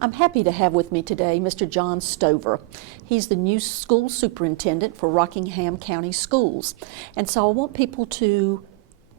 I'm happy to have with me today Mr. John Stover. He's the new school superintendent for Rockingham County Schools. And so I want people to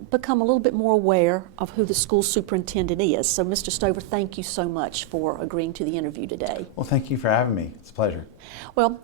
become a little bit more aware of who the school superintendent is. So Mr. Stover, thank you so much for agreeing to the interview today. Well, thank you for having me. It's a pleasure. Well,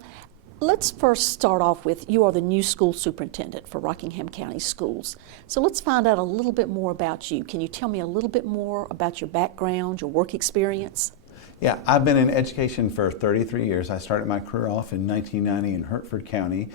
let's first start off with you are the new school superintendent for Rockingham County Schools. So let's find out a little bit more about you. Can you tell me a little bit more about your background, your work experience? Yeah, I've been in education for 33 years. I started my career off in 1990 in Hertford County,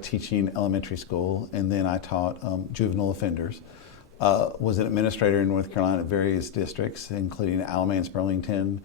teaching elementary school, and then I taught juvenile offenders. Was an administrator in North Carolina at various districts, including Alamance, Burlington,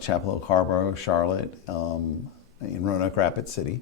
Chapel Hill, Carrboro, Charlotte, in Roanoke Rapids City.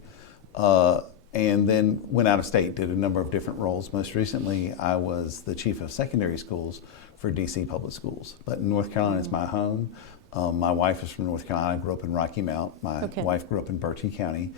And then went out of state, did a number of different roles. Most recently, I was the chief of secondary schools for DC Public Schools. But North Carolina is my home. My wife is from North Carolina. I grew up in Rocky Mount. My wife grew up in Bertie County.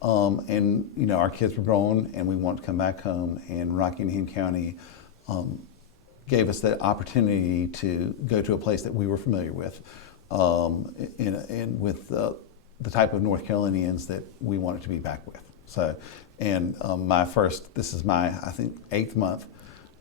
And you know, our kids were grown and we wanted to come back home, and Rockingham County gave us the opportunity to go to a place that we were familiar with, and with the type of North Carolinians that we wanted to be back with. So, and this is my, I think, 8th month.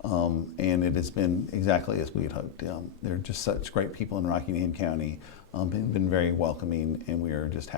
And it has been exactly as we had hoped. They're just such great people in Rockingham County, been very welcoming, and we are just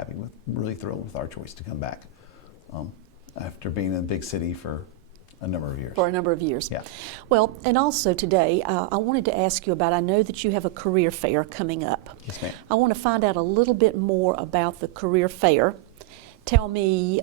really thrilled with our choice to come back after being in a big city for a number of years. For a number of years. Yeah. Well, and also today, I wanted to ask you about, I know that you have a career fair coming up. Yes, ma'am. I want to find out a little bit more about the career fair. Tell me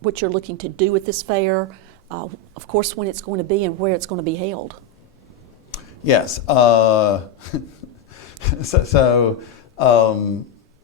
what you're looking to do with this fair. Of course, when it's going to be and where it's going to be held. Yes.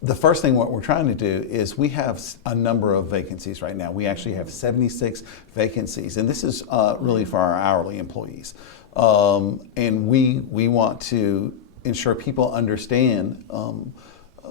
The first thing what we're trying to do is we have a number of vacancies right now. We actually have 76 vacancies, and this is really for our hourly employees. And we want to ensure people understand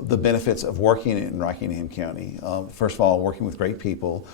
the benefits of working in Rockingham County. First of all, working with great people.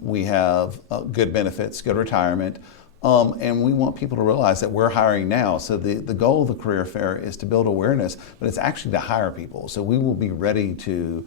We have good benefits, good retirement, and we want people to realize that we're hiring now. So the goal of the career fair is to build awareness, but it's actually to hire people. So we will be ready to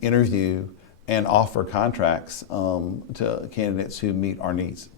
interview and offer contracts to candidates who meet our needs.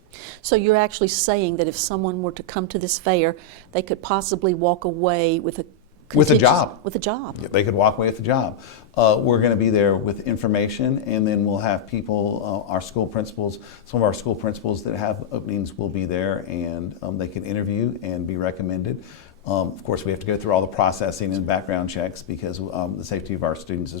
So you're actually saying that if someone were to come to this fair, they could possibly walk away with a job. With a job. Yeah, they could walk away with a job. We're going to be there with information, and then we'll have people, our school principals, some of our school principals that have openings will be there, and they can interview and be recommended. Of course, we have to go through all the processing and background checks because the safety of our students is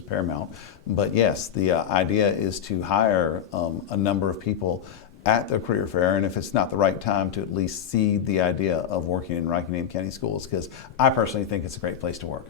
paramount. But yes, the idea is to hire a number of people at the career fair, and if it's not the right time, to at least see the idea of working in Rockingham County Schools, because I personally think it's a great place to work.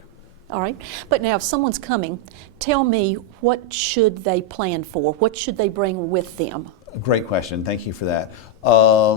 All right, but now if someone's coming, tell me, what should they plan for? What should they bring with them? Great question, thank you for that.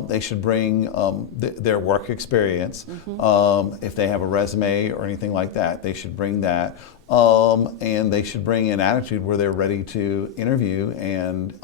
They should bring their work experience. If they have a resume or anything like that, they should bring that. And they should bring an attitude where they're ready to interview, and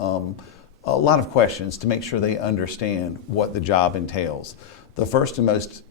a lot of questions to make sure they understand what the job entails. The first and most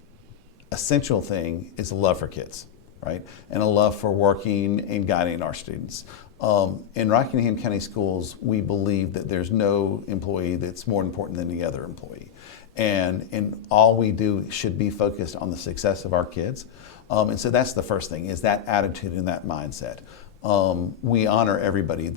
essential thing is a love for kids, right? And a love for working and guiding our students. In Rockingham County Schools, we believe that there's no employee that's more important than the other employee. And all we do should be focused on the success of our kids. And so that's the first thing, is that attitude and that mindset. We honor everybody.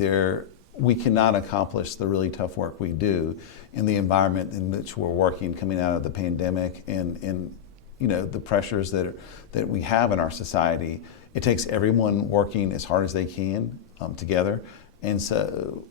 We cannot accomplish the really tough work we do in the environment in which we're working, coming out of the pandemic and you know, the pressures that we have in our society. It takes everyone working as hard as they can together, and so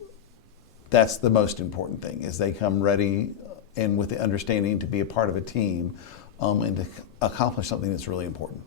that's the most important thing, is they come ready and with the understanding to be a part of a team and to accomplish something that's really important.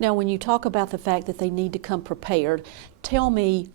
Now, when you talk about the fact that they need to come prepared, tell me,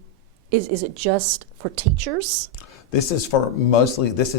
is it just for teachers? This is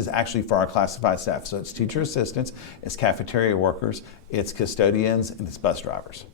actually for our classified staff. So it's teacher assistants, it's cafeteria workers, it's custodians, and it's bus drivers.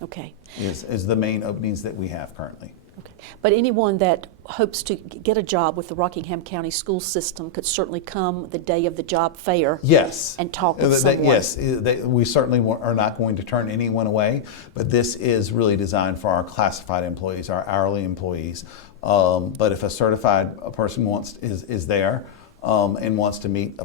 Okay. Is the main openings that we have currently. Okay. But anyone that hopes to get a job with the Rockingham County school system could certainly come the day of the job fair. Yes. And talk with someone. Yes, we certainly are not going to turn anyone away, but this is really designed for our classified employees, our hourly employees. But if a certified person is there and wants to meet a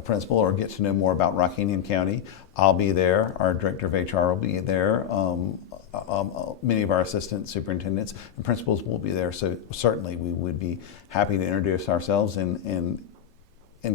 principal or get to know more about Rockingham County, I'll be there. Our director of HR will be there. Many of our assistant superintendents and principals will be there. So certainly we would be happy to introduce ourselves and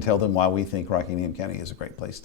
tell them why we think Rockingham County is a great place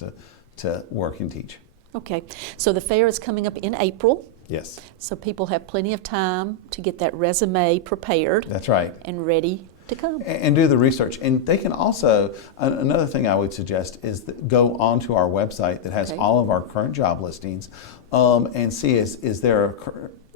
to work and teach. Okay, so the fair is coming up in April. Yes. So people have plenty of time to get that resume prepared. That's right. And ready to come. And do the research. And they can also, another thing I would suggest is that go onto our website that has Okay. all of our current job listings and see is there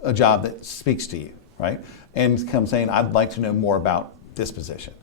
a job that speaks to you, right? And come saying, I'd like to know more about this position.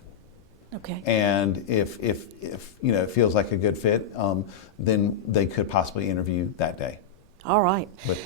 Okay. And if you know it feels like a good fit, then they could possibly interview that day All right. with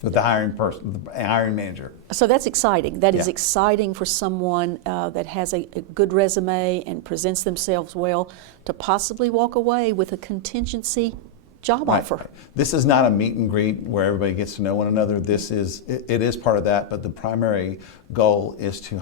the hiring person, the hiring manager. So that's exciting. That is Yeah. exciting for someone that has a good resume and presents themselves well to possibly walk away with a contingency job offer. Right. This is not a meet and greet where everybody gets to know one another. It is part of that, but the primary goal is to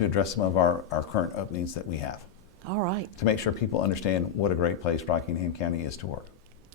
address some of our current openings that we have, All right. to make sure people understand what a great place Rockingham County is to work.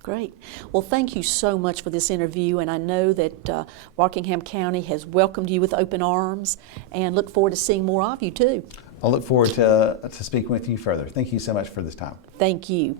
Great. Well, thank you so much for this interview, and I know that Rockingham County has welcomed you with open arms, and look forward to seeing more of you too. I'll look forward to speaking with you further. Thank you so much for this time. Thank you.